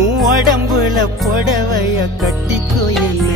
உன் உடம்புல புடவைய கட்டிக்கோ என்ன.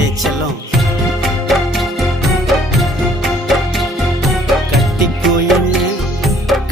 ஏ செல்லம், கட்டிக்கோ என்ன,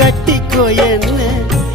கட்டிக்கோ என்ன,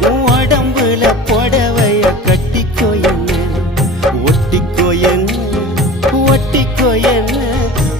உன் உடம்புல புடவைய கட்டிக்கோ என்ன. ஒட்டிக்கோ என்ன, ஒட்டிக்கோ என்ன,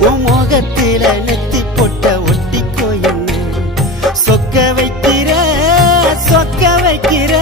உன் முகத்தில நெத்தி பொட்ட ஒட்டிக்கோ என்ன. சொக்க வைக்கிற, சொக்க வைக்கிற,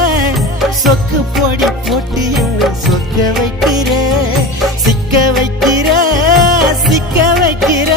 சொக்கு பொடி போட்டு என்ன சொக்க வைக்கிற. சிக்க வைக்கிற, சிக்க வைக்கிற,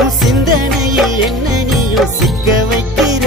உன் சிந்தனையில் என்ன நீயும் சிக்க வைக்கிற.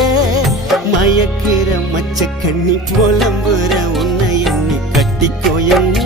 மயக்கிற மச்ச கண்ணி புலம்புற உன்னை எண்ணி கட்டிக்கோ என்ன,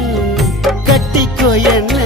கட்டிக்கோ என்ன,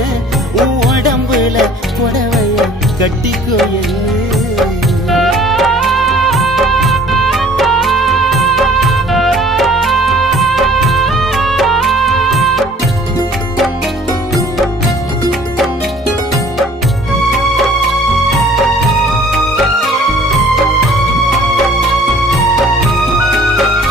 உன் உடம்புல புடவைய கட்டிக்கோ என்ன.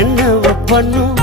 என்னவ பண்ணும்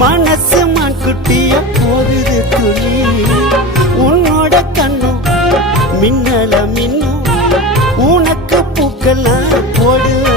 மனசு மான்குட்டிய போகுது துளி. உன்னோட கண்ணும் மின்னல மின்னும், உனக்கு பூக்கெல்லாம் போடுவி.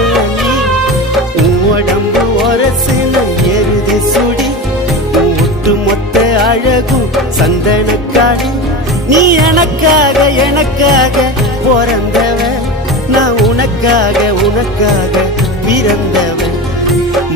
உன் உடம்பு ஒரசுன எருது சுடி, ஒட்டு மொத்த அழகும் சந்தனக்காடு. நீ எனக்காக எனக்காக பிறந்தவ, நான் உனக்காக உனக்காக பிறந்தவன்.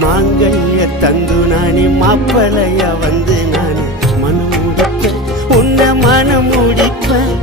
மாங்கல்ய தந்து நானே மாப்பளைய வந்து நானே மனம் முடிப்பேன், உன்னை மனம் முடிப்பேன்.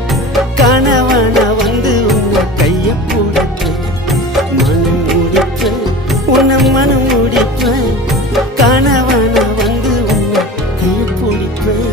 கணவன வந்து உன்னை கைய பிடிப்பேன், மனம் முடிப்பேன், உன்னை மனம் முடிப்பேன். கணவன வந்து உன்னை கைய பிடிப்பேன்.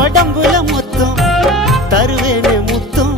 உடம்புல மொத்தம் தருவேனே முத்தம்,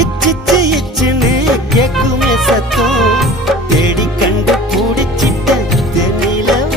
இச்சிச்சு இச்சுன்னு கேக்குமே சத்தம். தேடி கண்டு பூடிச்சிட்ட தென்னிலவ,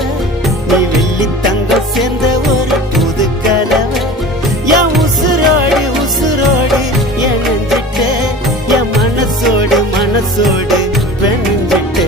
நீ வெள்ளி தங்கம் சேர்ந்த ஒரு புது கலவை. என் உசுரோடு உசுரோடு என் நெஞ்சிட்ட, என் மனசோடு மனசோடு பெண்ணிட்ட.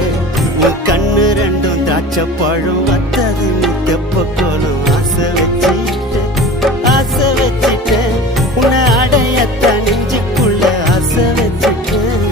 உன் கண்ணு ரெண்டும் திராட்சை பழம் வத்தது நீ தெப்ப கோலம். ஆசை வச்சுட்ட, ஆசை வச்சுட்டேன், உன்னை அடையத்தான் நெஞ்சுக்குள்ள ஆசை வச்சுட்டேன்.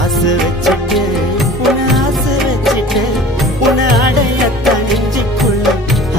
ஆசை வச்சுட்டேன், உன்னை ஆசை வச்சுட்டேன், உன்னை அடையத்தான் நெஞ்சுக்குள்ள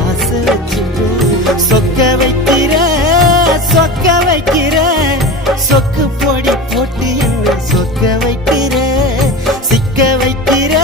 ஆசை வச்சுட்டேன். சொக்க வைக்கிற, சொக்க வைக்கிற, சொக்கு பொடி போட்டு என்ன சொக்க வைக்கிற. சிக்க வைக்கிற,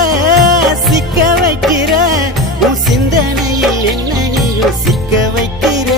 சிக்க வைக்கிற, உன் சிந்தனையில் என்ன நீயும் சிக்க வைக்கிற.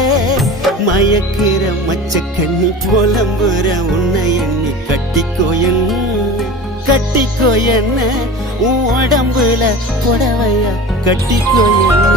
மயக்கிற மச்ச கண்ணி புலம்புற உன்னை எண்ணி கட்டிக்கோ என்ன, கட்டிக்கோ என்ன, உன் உடம்புல புடவைய கட்டிக்கோ என்ன.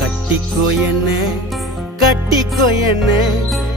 கட்டிக்கோ என்ன, கட்டிக்கோ என்ன,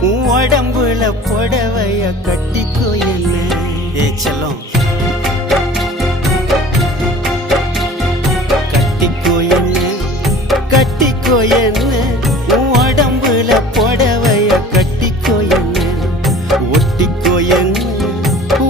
உன் உடம்புல புடவைய கட்டிக்கோ என்ன. ஏ செல்லம், கட்டிக்கோ என்ன, கட்டிக்கோ என்ன, உன் உடம்புல புடவைய கட்டிக்கோ என்ன. ஒட்டிக்கோ என்ன,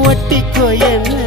ஒட்டிக்கோ என்ன,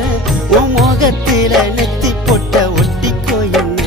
உன் முகத்தில நெத்தி பொட்ட ஒட்டிக்கோ என்ன.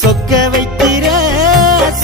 சொக்க வைக்கிற,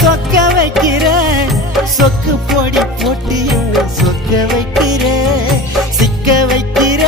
சொக்க வைக்கிற, சொக்கு பொடி போட்டு என்ன சொக்க வைக்கிற. சிக்க வைக்கிற,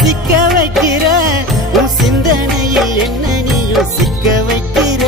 சிக்க வைக்கிற, உன் சிந்தனையில் என்ன நீயும் சிக்க வைக்கிற.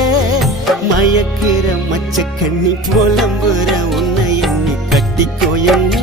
மயக்கிற மச்ச கண்ணி புலம்புற உன்னை எண்ணி கட்டிக்கோ என்ன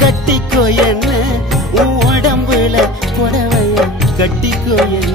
கட்டிக்கோ என்ன உன் உடம்புல புடவைய கட்டிக்கோ என்ன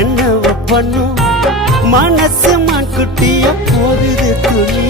என்னவ பண்ணும் மனசு மான்குட்டிய போகுது துளி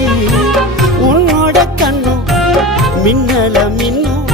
உன்னோட கண்ணும் மின்னல மின்னும்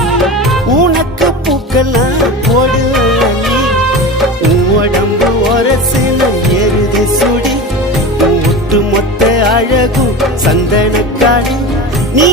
உனக்கு பூக்கெல்லாம் போடுவி உடம்பு ஒரசுல ஏறுது சுடி ஒட்டு மொத்த அழகும் சந்தனக்காடு நீ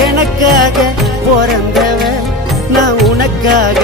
எனக்காக பிறந்தவ நான் உனக்காக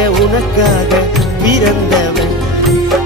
பிறந்தவன்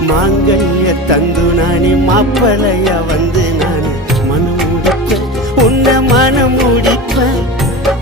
மாங்கல்ய தந்து நானே மாப்பிளையா வந்து நானே மனம் முடிப்பேன் உன்னை மனம் முடிப்பேன்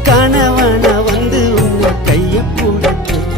கணவன வந்து உன்னை கைய பிடிப்பேன்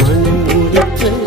மனம் முடிப்பேன்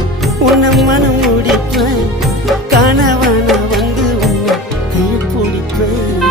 உன்னை மனம் முடிப்பேன் கணவன வந்து உன்னை கைய பிடிப்பேன்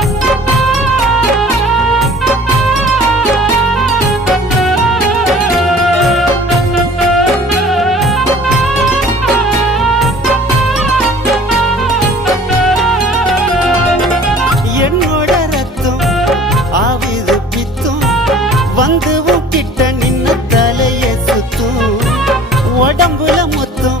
உடம்புல மொத்தம்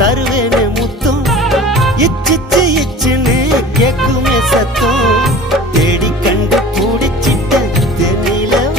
தருவேனே முத்தம் இச்சிச்சு இச்சுன்னு கேக்குமே சத்தம் தேடி கண்டு பூடிச்சிட்ட தென்னிலவ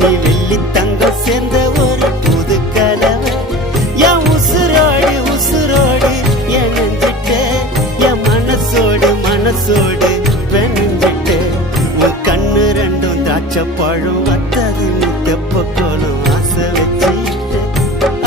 நீ வெள்ளி தங்கம் சேர்ந்த ஒரு புது கலவை என் உசுரோடு என் நெஞ்சிட்ட என் மனசோடு பெண்ணிட்ட உன் கண்ணு ரெண்டும் திராட்சை பழம் வத்தது நீ தெப்ப கோலம்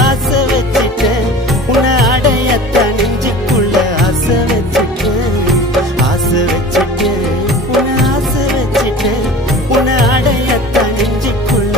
ஆசை வச்சிட்டேன் உன்னை அடையத்தான் நெஞ்சுக்குள்ள ஆசை வச்சிட்டேன் உன்னை அடையத்தான் நெஞ்சுக்குள்ள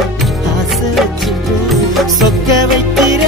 ஆசை வச்சிட்டேன் சொக்க வைக்கிற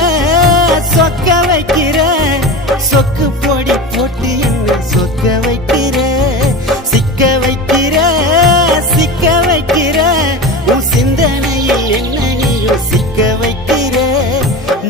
சொக்கு பொடி போட்டு என்ன சொக்க வைக்கிற சிக்க வைக்கிற உன் சிந்தனையில் என்ன நீயும் சிக்க வைக்கிற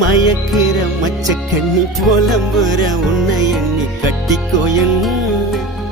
மயக்கிற மச்ச கண்ணி புலம்புற உன்னை எண்ணி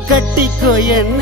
கட்டிக்கோ என்ன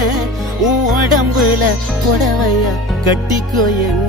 உன் உடம்புல புடவைய கட்டிக்கோ என்ன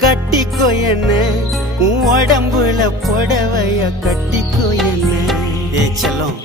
கட்டிக்கோ என்ன உன் உடம்புல புடவைய கட்டிக்கோ என்ன ஏ செல்லம்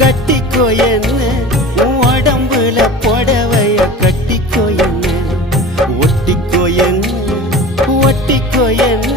கட்டிக்கோ என்ன உன் உடம்புல புடவைய கட்டிக்கோ என்ன ஒட்டிக்கோ என்ன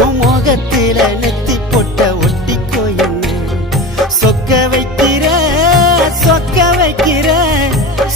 உன் முகத்தில நெத்தி பொட்ட ஒட்டிக்கோ என்ன சொக்க வைக்கிற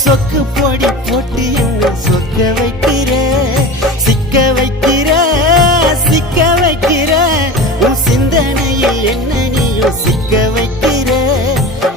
சொக்கு பொடி போட்டு என்ன சொக்க வைக்கிற சிக்க வைக்கிற உன் சிந்தனையில் என்ன நீயும் சிக்க வைக்கிற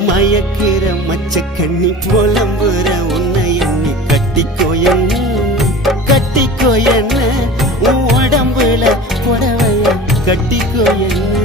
மயக்கிற மச்ச கண்ணி புலம்புற உன்னை எண்ணி கட்டிக்கோ என்ன உன் உடம்புல புடவைய கட்டிக்கோ என்ன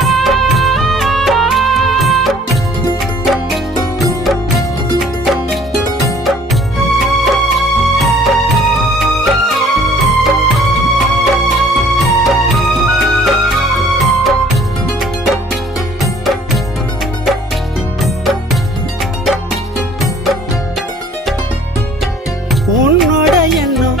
உன்னோட எண்ணம்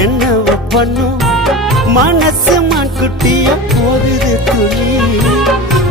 என்னவ பண்ணும் மனசு மான் குட்டிய போகுது துளி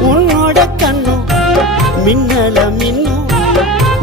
உன்னோட கண்ணும் மின்னல மின்னும்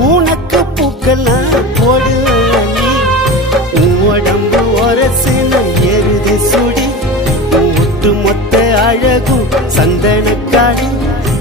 உனக்கு பூக்கெல்லாம் போடுவேன் நீ உன் உடம்பு ஒரசுன ஏறுது சுடி ஒட்டு மொத்த அழகும் சந்தனக்காடி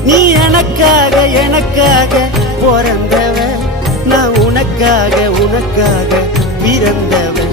நீ எனக்காக எனக்காக பிறந்தவ நான் உனக்காக உனக்காக பிறந்தவன்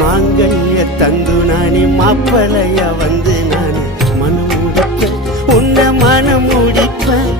மாங்கல்ய தந்து நானே மாப்பிளையா வந்து நானே மனம் முடிப்பேன் உன்னை மனம் முடிப்பேன்